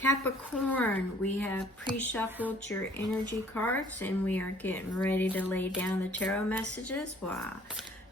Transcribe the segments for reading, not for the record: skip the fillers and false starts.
Capricorn, we have pre-shuffled your energy cards and we are getting ready to lay down the tarot messages. Wow.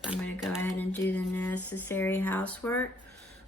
I'm going to go ahead and do the necessary housework,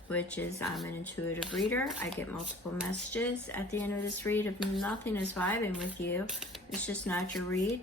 which is I'm an intuitive reader. I get multiple messages at the end of this read. If nothing is vibing with you, it's just not your read.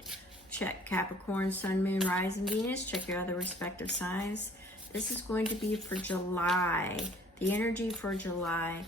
Check Capricorn, Sun, Moon, Rising, Venus. Check your other respective signs. This is going to be for July, the energy for July.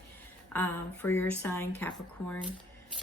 For your sign, Capricorn.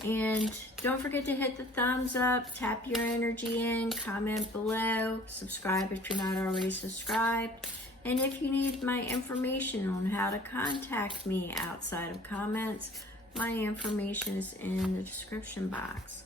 And don't forget to hit the thumbs up, tap your energy in, comment below, subscribe if you're not already subscribed. And if you need my information on how to contact me outside of comments, my information is in the description box.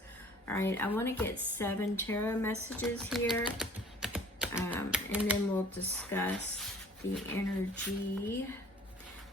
All right, I want to get 7 tarot messages here, and then we'll discuss the energy.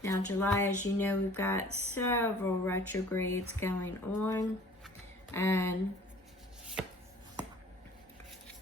Now, July, as you know, we've got several retrogrades going on, and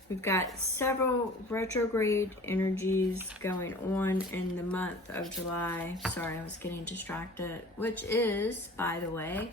we've got several retrograde energies going on in the month of July. Sorry, I was getting distracted, which is, by the way,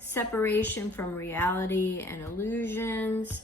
separation from reality and illusions.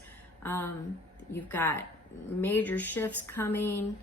You've got major shifts coming.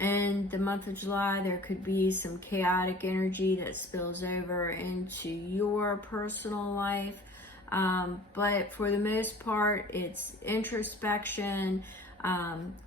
In the month of July, there could be some chaotic energy that spills over into your personal life. But for the most part, it's introspection.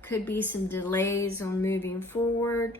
Could be some delays on moving forward.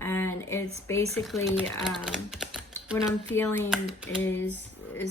And it's basically, what I'm feeling is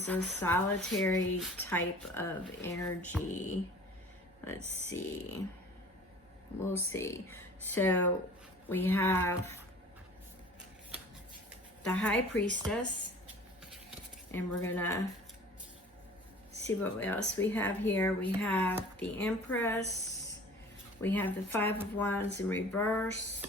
a solitary type of energy. Let's see. We'll see. So we have the High Priestess, and we're gonna see what else we have here. We have the Empress, we have the Five of Wands in reverse,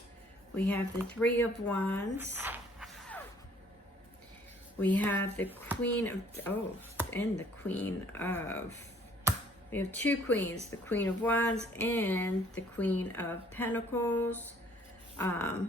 we have the Three of Wands, we have the Queen of, and the Queen of, we have 2 queens, the Queen of Wands and the Queen of Pentacles. How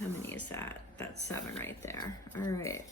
many is that? That's 7 right there. All right.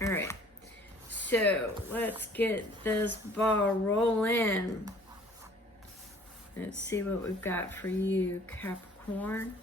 All right. So let's get this ball rolling. Let's see what we've got for you, Capricorn.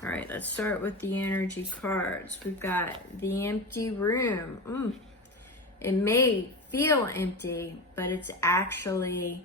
All right, let's start with the energy cards. We've got the empty room. It may feel empty, but it's actually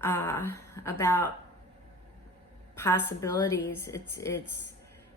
about possibilities.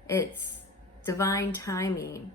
It's divine timing.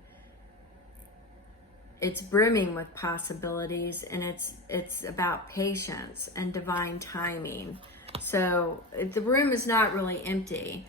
It's brimming with possibilities, and it's about patience and divine timing. So the room is not really empty.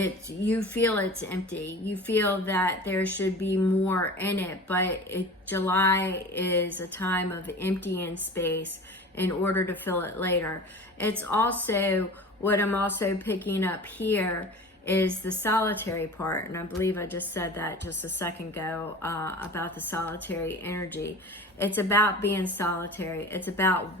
You feel it's empty. You feel that there should be more in it, but July is a time of emptying space in order to fill it later. It's also, what I'm also picking up here is the solitary part, and I believe I just said that just a second ago about the solitary energy. It's about being solitary. It's about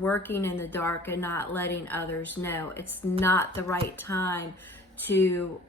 working in the dark and not letting others know. It's not the right time to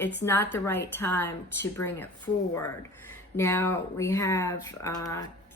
it's not the right time to bring it forward. Now we have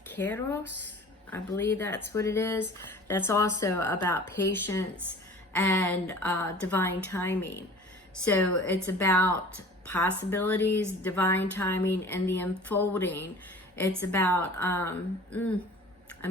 Kairos, I believe that's what it is. That's also about patience and divine timing. So it's about possibilities, divine timing, and the unfolding. It's about I'm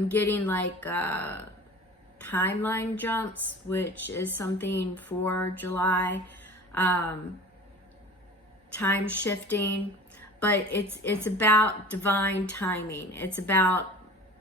getting like timeline jumps, which is something for July. Time shifting, but it's about divine timing. It's about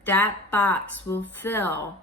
that box will fill,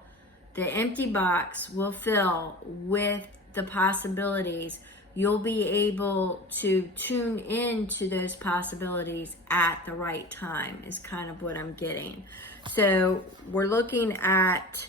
the empty box will fill with the possibilities. You'll be able to tune into those possibilities at the right time is kind of what I'm getting. So we're looking at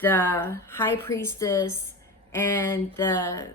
the High Priestess and the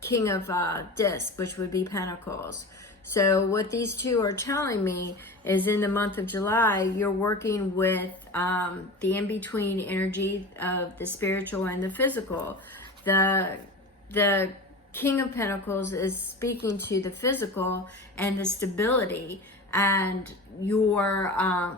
King of Disc, which would be Pentacles. So what these two are telling me is in the month of July, you're working with the in-between energy of the spiritual and the physical. The King of Pentacles is speaking to the physical and the stability and your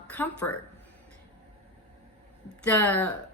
comfort. The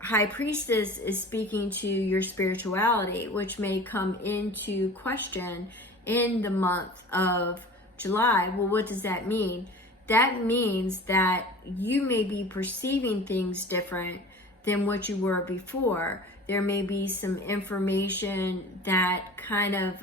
High Priestess is speaking to your spirituality, which may come into question in the month of July. Well, what does that mean? That means that you may be perceiving things different than what you were before. There may be some information that kind of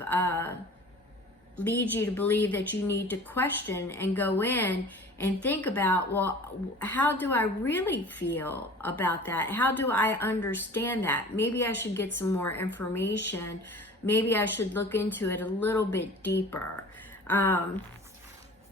leads you to believe that you need to question and go in and think about, well, how do I really feel about that? How do I understand that? Maybe I should get some more information. Maybe I should look into it a little bit deeper. And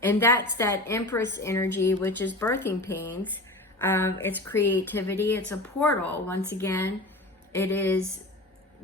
that's that Empress energy, which is birthing pains. It's creativity. It's a portal. Once again, it is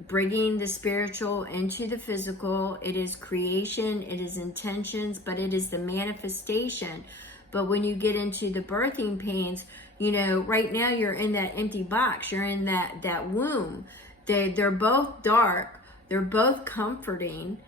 bringing the spiritual into the physical. It is creation. It is intentions, but it is the manifestation. But when you get into the birthing pains, you know, right now you're in that empty box. You're in that womb. They're both dark. They're both comforting.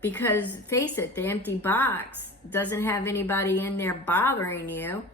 Because face it, the empty box doesn't have anybody in there bothering you.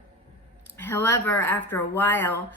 However, after a while,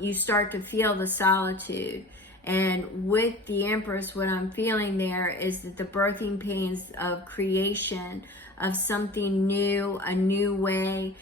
you start to feel the solitude. And with the Empress, what I'm feeling there is that the birthing pains of creation, of something new, a new way,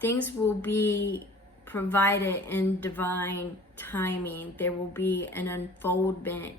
things will be provided in divine timing. There will be an unfoldment.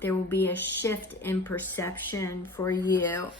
There will be a shift in perception for you.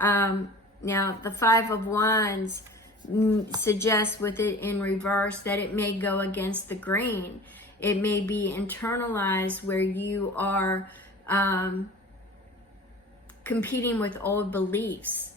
Now, the Five of Wands suggests with it in reverse that it may go against the grain. It may be internalized where you are competing with old beliefs.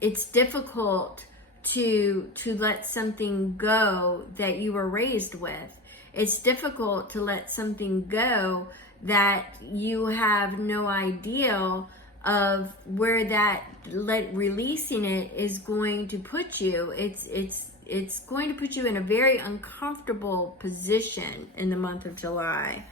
It's difficult to let something go that you were raised with. It's difficult to let something go that you have no idea of where that releasing it is going to put you. It's going to put you in a very uncomfortable position in the month of July.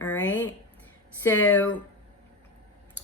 All right. So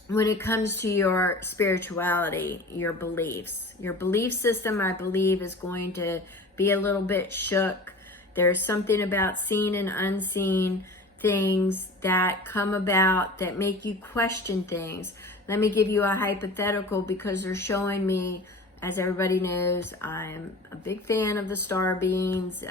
when it comes to your spirituality, your beliefs, your belief system, I believe, is going to be a little bit shook. There's something about seen and unseen things that come about that make you question things. Let me give you a hypothetical, because they're showing me, as everybody knows, I'm a big fan of the star beings.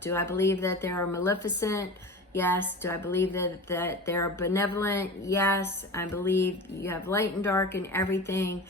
Do I believe that they are maleficent? Yes. Do I believe that they're benevolent? Yes. I believe you have light and dark and everything.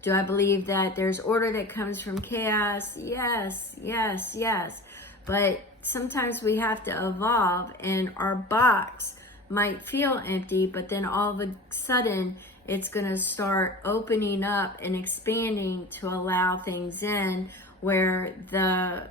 Do I believe that there's order that comes from chaos? Yes, yes, yes. But sometimes we have to evolve, and our box might feel empty, but then all of a sudden it's going to start opening up and expanding to allow things in, where the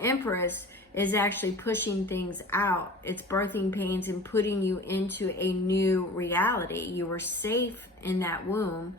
Empress is actually pushing things out. It's birthing pains and putting you into a new reality. You were safe in that womb.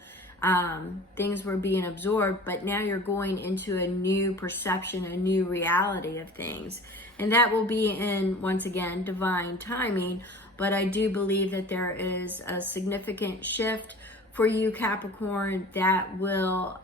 Things were being absorbed, but now you're going into a new perception, a new reality of things. And that will be in, once again, divine timing. But I do believe that there is a significant shift for you, Capricorn, that will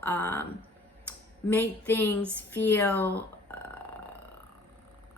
make things feel,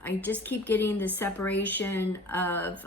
I just keep getting the separation of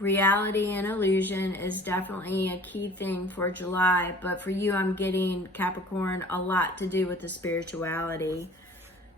reality and illusion is definitely a key thing for July. But for you, I'm getting, Capricorn, a lot to do with the spirituality.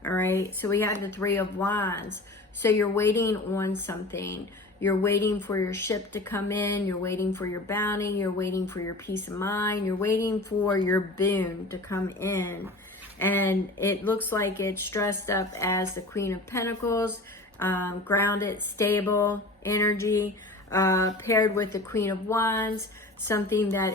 All right. So we have the Three of Wands. So you're waiting on something. You're waiting for your ship to come in. You're waiting for your bounty. You're waiting for your peace of mind. You're waiting for your boon to come in. And it looks like it's dressed up as the Queen of Pentacles, grounded, stable energy. Paired with the Queen of Wands, something that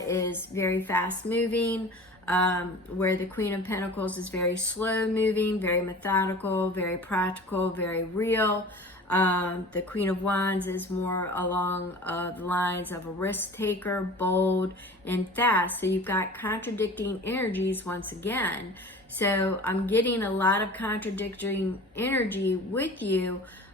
is very fast moving, where the Queen of Pentacles is very slow moving, very methodical, very practical, very real. The Queen of Wands is more along the lines of a risk taker, bold, and fast. So you've got contradicting energies once again. So I'm getting a lot of contradicting energy with you,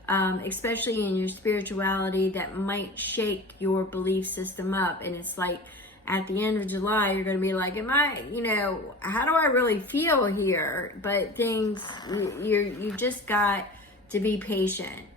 especially in your spirituality, that might shake your belief system up. And it's like at the end of July, you're going to be like, am I, how do I really feel here? But you just got to be patient.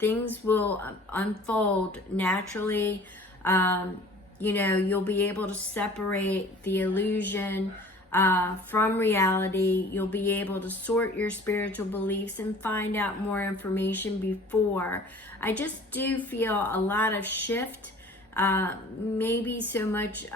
Things will unfold naturally. You'll be able to separate the illusion from reality. You'll be able to sort your spiritual beliefs and find out more information before. I just do feel a lot of shift, maybe so much,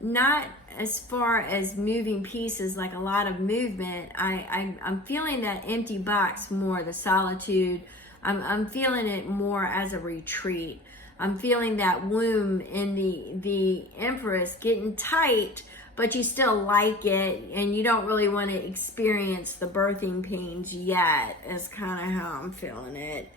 not as far as moving pieces, like a lot of movement. I'm feeling that empty box more, the solitude. I'm feeling it more as a retreat. I'm feeling that womb in the Empress getting tight, but you still like it, and you don't really want to experience the birthing pains yet, is kind of how I'm feeling it.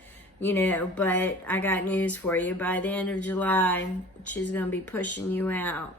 But I got news for you. By the end of July, she's going to be pushing you out.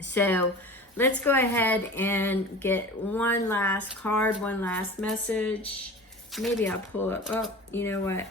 So let's go ahead and get one last card, one last message. Maybe I'll pull up. Oh, you know what?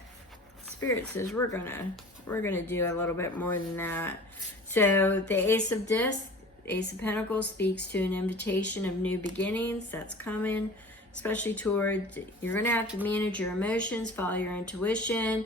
Spirit says we're gonna do a little bit more than that. So the Ace of Discs, Ace of Pentacles, speaks to an invitation of new beginnings that's coming, especially towards, you're gonna have to manage your emotions, follow your intuition,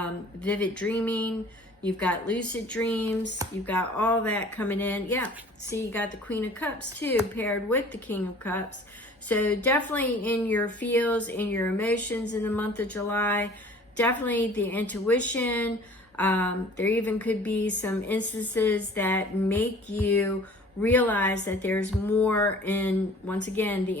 vivid dreaming. You've got lucid dreams. You've got all that coming in. Yeah, see, you got the Queen of Cups too, paired with the King of Cups. So definitely in your feels, in your emotions in the month of July, definitely the intuition. There even could be some instances that make you realize that there's more in, once again, the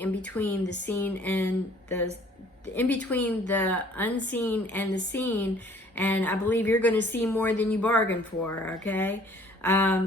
in-between the seen and the in-between the unseen and the seen. And I believe you're going to see more than you bargained for, okay?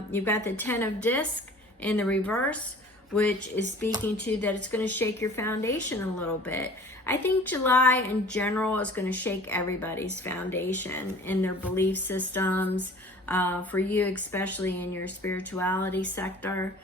You've got the Ten of Discs in the reverse, which is speaking to that it's going to shake your foundation a little bit. I think July in general is going to shake everybody's foundation in their belief systems, for you, especially in your spirituality sector.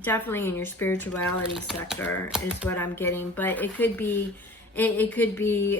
Definitely in your spirituality sector is what I'm getting, but it could be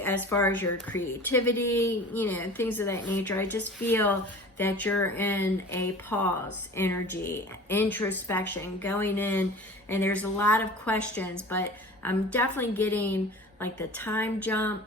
as far as your creativity, things of that nature. I just feel that you're in a pause energy, introspection, going in, and there's a lot of questions, but I'm definitely getting like the time jump.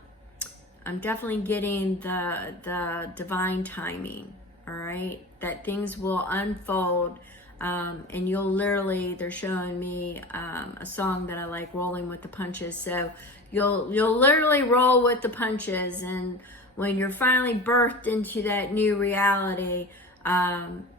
I'm definitely getting the divine timing, all right? That things will unfold, and you'll literally, they're showing me a song that I like, Rolling with the Punches. So you'll literally roll with the punches, and when you're finally birthed into that new reality,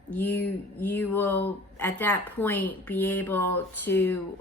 you will at that point be able to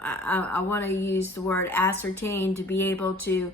I want to use the word ascertain, to be able to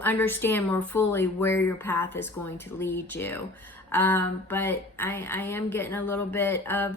understand more fully where your path is going to lead you. But I am getting a little bit of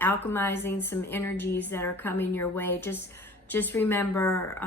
alchemizing some energies that are coming your way. Just remember,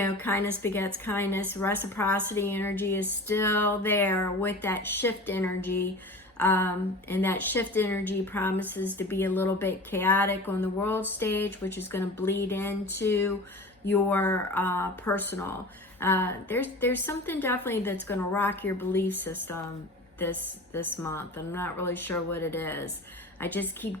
kindness begets kindness. Reciprocity energy is still there with that shift energy. And that shift energy promises to be a little bit chaotic on the world stage, which is going to bleed into your personal. There's something definitely that's going to rock your belief system this month. I'm not really sure what it is. I just keep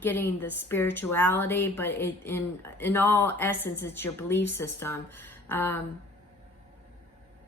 getting the spirituality, but in all essence, it's your belief system.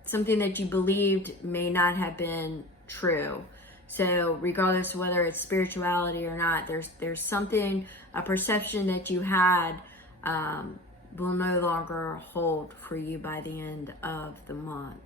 Something that you believed may not have been true. So regardless of whether it's spirituality or not, there's something, a perception that you had will no longer hold for you by the end of the month.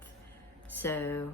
So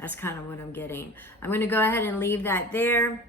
that's kind of what I'm getting. I'm going to go ahead and leave that there.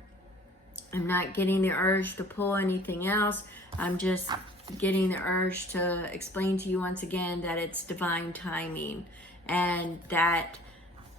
I'm not getting the urge to pull anything else. I'm just getting the urge to explain to you once again that it's divine timing, and that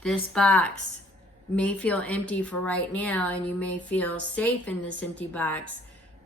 this box may feel empty for right now, and you may feel safe in this empty box.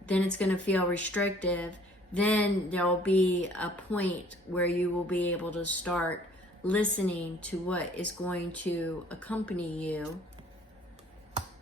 Then it's going to feel restrictive. then there'll be a point where you will be able to start listening to what is going to accompany you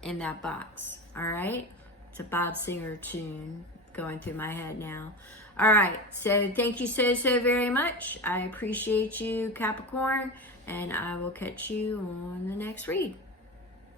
in that box. All right? It's a Bob Singer tune going through my head now. All right, so thank you so very much. I appreciate you, Capricorn, and I will catch you on the next read.